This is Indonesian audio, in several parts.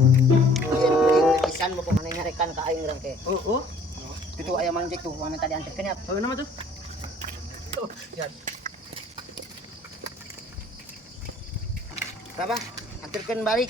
Iya, pisan mo kung ano yung rekan ka ayong rangke. Oo. Itu ayam manjek tuh, mana tadi antar kenyap. Ano naman to? Oh, yan. Apa? Antarkan balik.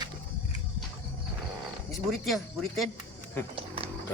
Is buritnya, buritin.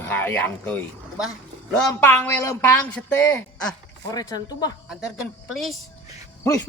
Hayang tuh. Itu bah, Lempang we lempang sete. Ah, korecan tuh bah. antarkan please. Please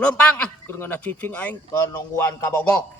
lempang ah. Keur ngana cicing aing ke nungguan ka Bogor.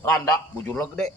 Randa bujur lah gede.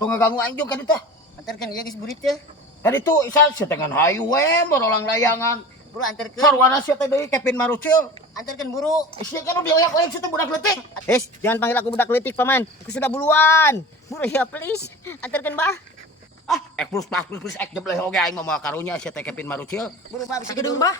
Tuh ngaganggu aing juga kan itu. Antarkan ya guys buritnya. Tadi tuh isa setengan hayu we borolang layangan. Buru antarkan. Sarwana sia teh deui Kevin Marucil. Antarkan buru. Sia kan dia oyak-oyak situ budak leutik. Jangan panggil aku budak letik paman. Aku sudah buluan. Buru ya please. Antarkan bah. Ah, plus jebleh oge aing mah karunya sia teh Kevin Marucil. Buru bah bisa Gedung duduk. bah.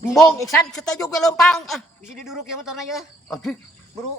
Bong iksan sia teh juga lempang. Ah, Bisa duduk ya motornya ya. aduh, Buru.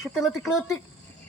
sia teh leutik-leutik.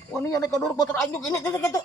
Wah ini naik kadur motor anjuk ini gitu.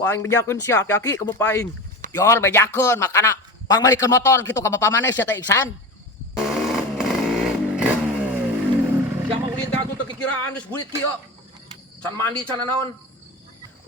Wah, yang bejakeun sia kaki ke bapak aing. Yor bejakeun makana pangbalikeun motor kitu ka bapak maneh sia teh Iksan. Siapa ulin teh atuh teu kikiraan geus bulit kieu. Can mandi can naon.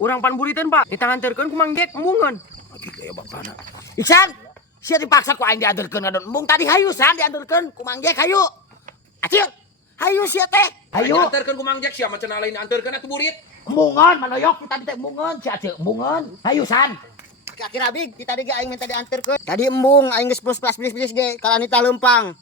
Urang pan buritan pak. Ditanganterkeun ku Mang Jack embungeun. Lagi gaya bapana. Iksan, sia dipaksa ku aing dianterkeun ngadon embung tadi hayu san dianterkeun ku Mang Jack hayu. Acil, hayu sia teh. Hayu Hayu. anterkeun ku Mang Jack sia macan lain anterkeun atuh burit. Embungeun manoyok tadi teh embungeun sia Acil embungeun. Hayu san. Kira big, kita tadi ge aing minta diantarkeun. Tadi embung aing geus plus ge kalanita lempang.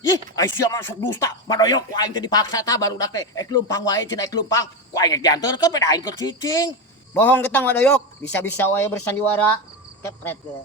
Ih, ai sia masuk dusta. Manoyok ku aing teh dipaksa tah barudak teh. Ek leumpang wae cenah ek leumpang. Ku aing dianterkeun pada aing ke cicing. Bohong kita wadoyok, bisa-bisa wae bersandiwara. Kepret ge.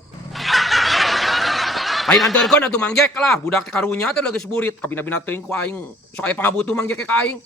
Lain anterkeun atuh Mang Jack lah, budak teh karunya teh geus burit. Kabina-bina teuing ku aing. Sok aya pangabutuh Mang Jack ka aing.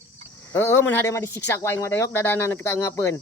Heeh, mun hade mah disiksa ku aing wadoyok dadana nepi ka ngapeun.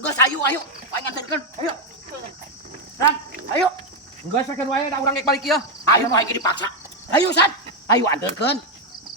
Geus hayu ayo. Ku aing anterkeun. Ayo. Ran, ayo. Enggak sakeun wae da urang rek balik ieu. Ayo ku aing dipaksa. Ayo san. Ayo anterkeun.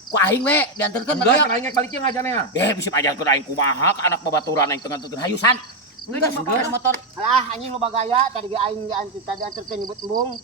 Ku aing we dianterkeun Enggak manoyok. aing rek balik ieu ngajannya. Bisa ajarkeun aing kumaha ka anak babaturan aing teu nganterkeun hayu san. Enggak sepeda motor. Alah anjing lo bagaya tadi ge aing tadi antarkeun nyebut embung.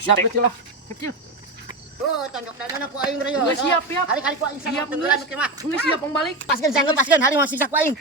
Siap kecil lah. Kecil. Oh, tonjok dadana ku aing reuyo. Geus siap, siap. Hari-hari ku aing Siap, tenggelan geus. kieu mah. Geus siap pong balik. Paskeun sanggeun paskeun hari mah siksa ku aing.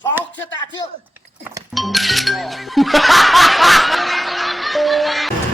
Sok sia teh Acil.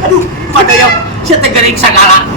Aduh, manoyok. Sia teh geuring sagala.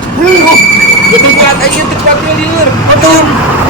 Tempat aing tempat lieur. Betul,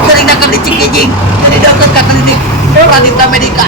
sering dakan di Cikijing, jadi dakan ke klinik Pradita Medika.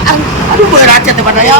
Aduh berat ya teman saya.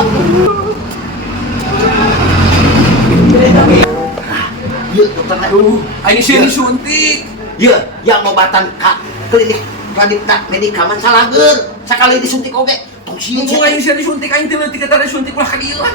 Iya dokter, aduh. Aing sieun disuntik. Iya, yang obatan ke klinik Pradita Medika man salageur. Sakali disuntik oge. Tong sieun Mumpung aing sieun disuntik aing teu leutik eta disuntik ulah ka dieu lah.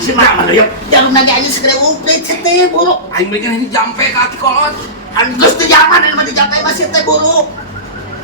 si mah mana yuk. Jarum nanya aja segera umplit teh buruk. Aing bikin ini jampe ka ati kolot. Geus teu zaman mah dijampe masih teh buruk.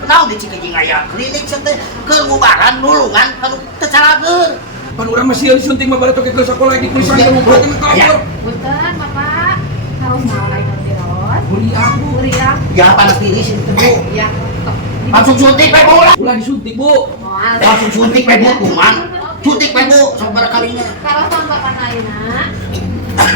Naon di Cikijing aya klinik teh keur ngubaran nulungan anu teu salageur. Pan urang mah sieun disuntik mah baratok ke sekolah di tulisan kamu buat teh kabur. Punten, Bapak. Harus mau lain terus. Kuliah Bu. Kuliah. Ya panas diri sih Bu. Ya. Langsung suntik we Bu. Ulah disuntik Bu. Moal. Langsung suntik we Bu kuman. Suntik we Bu sabar kalinya. Kalau tahun Bapak lainna.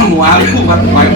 Mual Bu kan wae.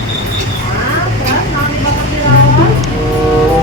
Terus mau di Bapak dirawat.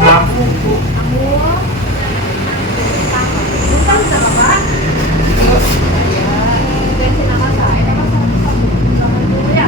Lampung Bu. Bukan bisa Bapak. Bensin apa saya? Emang 140 dulu ya.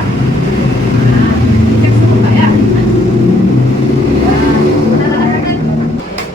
Cek suhu Pak ya.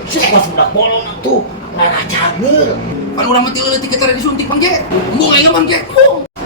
Saya sudah bolong tuh. Ngarah cager. Pan urang mah teu leutik ke cara disuntik Bang Jek. Embung aja Bang Jek.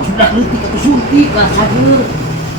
Sudah leutik atuh suntik ngarah cager.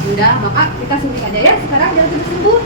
Udah, Bapak kita suntik aja ya. Sekarang jangan cepet sembuh.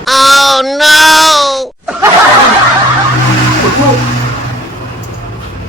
Bu.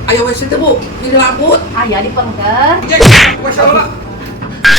Ayo wes teh Bu, ini lamput. Ayah dipengker. Jek, wes salah.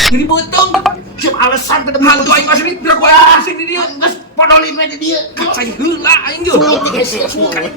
Jadi betung. Siap alasan ke Hantu aing asli biar gua aing sini dia. Geus podoli me di dieu. Cai heula aing ge. Suntik hese. Suntik.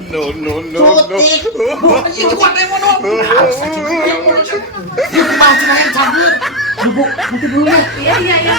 Ini kuat teh mono. Ieu kumaha cenah yang cager. Aduh Bu, nanti dulu ya. Iya, iya, iya.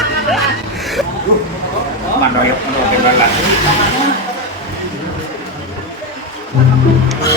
Mandoyok bala.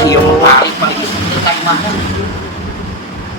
Ayo balik. mana?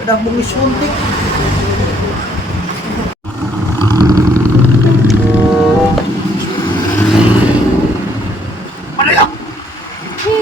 Udah mau disuntik. Mana ya?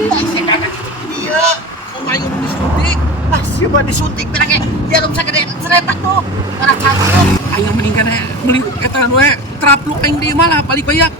Masih ada dia. Kumain udah disuntik. Ah, siapa disuntik bilangnya? Dia tuh bisa gede seretak tuh. Karena kanker. Aing mendingan beli eta we trapluk aing di malah balik bayak.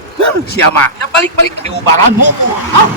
Siapa? Ya balik Di ubaranmu. Ah,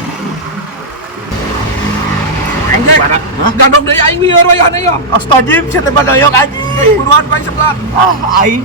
anjing. Hah? Gandong deui aing lieur we hana ya. Astagfirullah, saya tempat doyok anjing. Buruan bae sebelah. Ah, aing.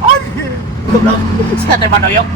Anjing. Goblok, saya tempat doyok.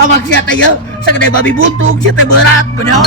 Amak sia teh yeuh, sagede babi buntung, sia teh berat. Bener.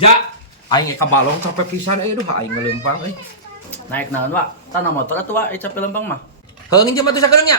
Ja, aing ka balong capek pisan duh aing ngelempang euy. Naik naon, Wak? Tanah motor atuh, Wak, capek lempang mah. Heuh nginjem atuh sakedeungnya.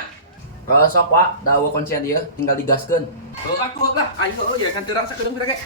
Sok, Wak, da eueuh kuncian dia, tinggal digaskeun. Heuh atuh lah, aing heuh ya kan terang sakedeung beda ge.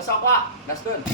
Sok, Wak, gaskeun.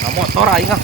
Nah, motor aing ah.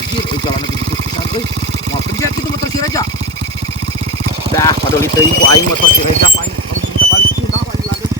Anjir, jalan lebih dikit pisan euy. Mau kerja gitu motor si Reja. Dah, padahal teuing ku aing motor si Reja aing minta balik sih tah aing lanjut.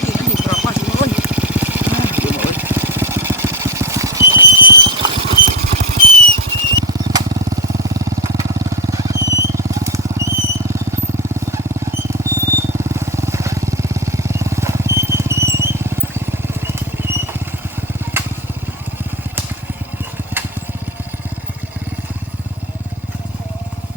Ini berapa sih, Mon? Iya, Mon.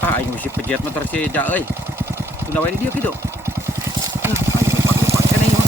Ah, aing mesti pejet motor si Eja euy. Tunda wae di dieu kitu. Aing lupa-lupa keneh ieu.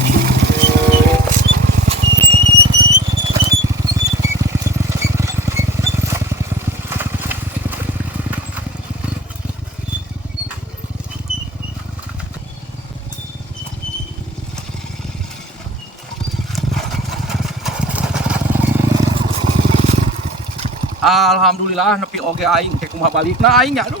Alhamdulillah nepi oge aing teh kumaha balikna aing ya aduh.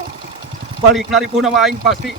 Balikna ripuh nama aing pasti.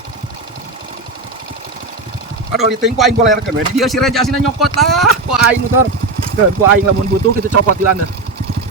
Aduh diteuing ku aing golerkeun we. Di dieu si Reja asina nyokot lah ku aing motor. Dan ku aing lamun butuh kitu copot dilana.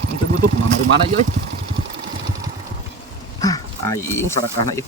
Mun teu butuh kumaha rumana ieu euy. Ah, aing sarakahna ieu.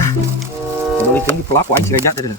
Ah. Aduh diteuing pelaku aing si Reja teh.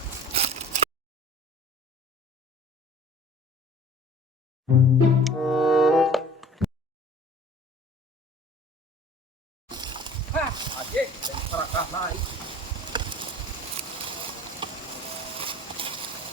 Anjing, sarakah naik.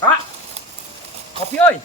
Kak, kopi oi.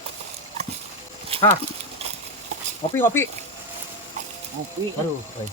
Hah, kopi. Aduh, euy.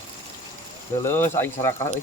Leuleus aing sarakah euy.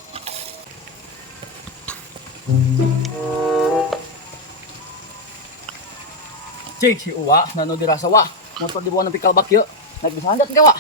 Cing, si Uwa, nanu dirasa, Wak. Motor dibawa nepi kalbak yeuh. Naik bisa hanjat ke, Wak?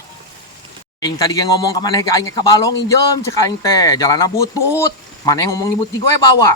Aing tadi ge ngomong ka maneh ge aing ka balong injem cek aing teh jalanna butut. Maneh ngomong nyebut di gue bawa.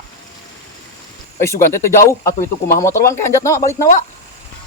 Sugan teh teu jauh, atuh itu kumaha motor wang ke hanjatna, Wak, balikna, Wak.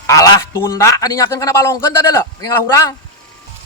Alah tunda kadinyakeun kana balongkeun teh da pengen ngalah urang.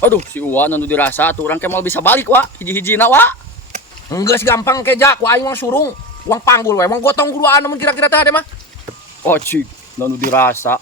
Aduh, si Uwa nanu dirasa atuh urang ke mal bisa balik, Wak. Hiji-hijina, Wak. Enggeus gampang keja ku aing mah surung. Uang panggul we, uang gotong guruan mun kira-kira teh ade mah. Oh, cing, nanu dirasa.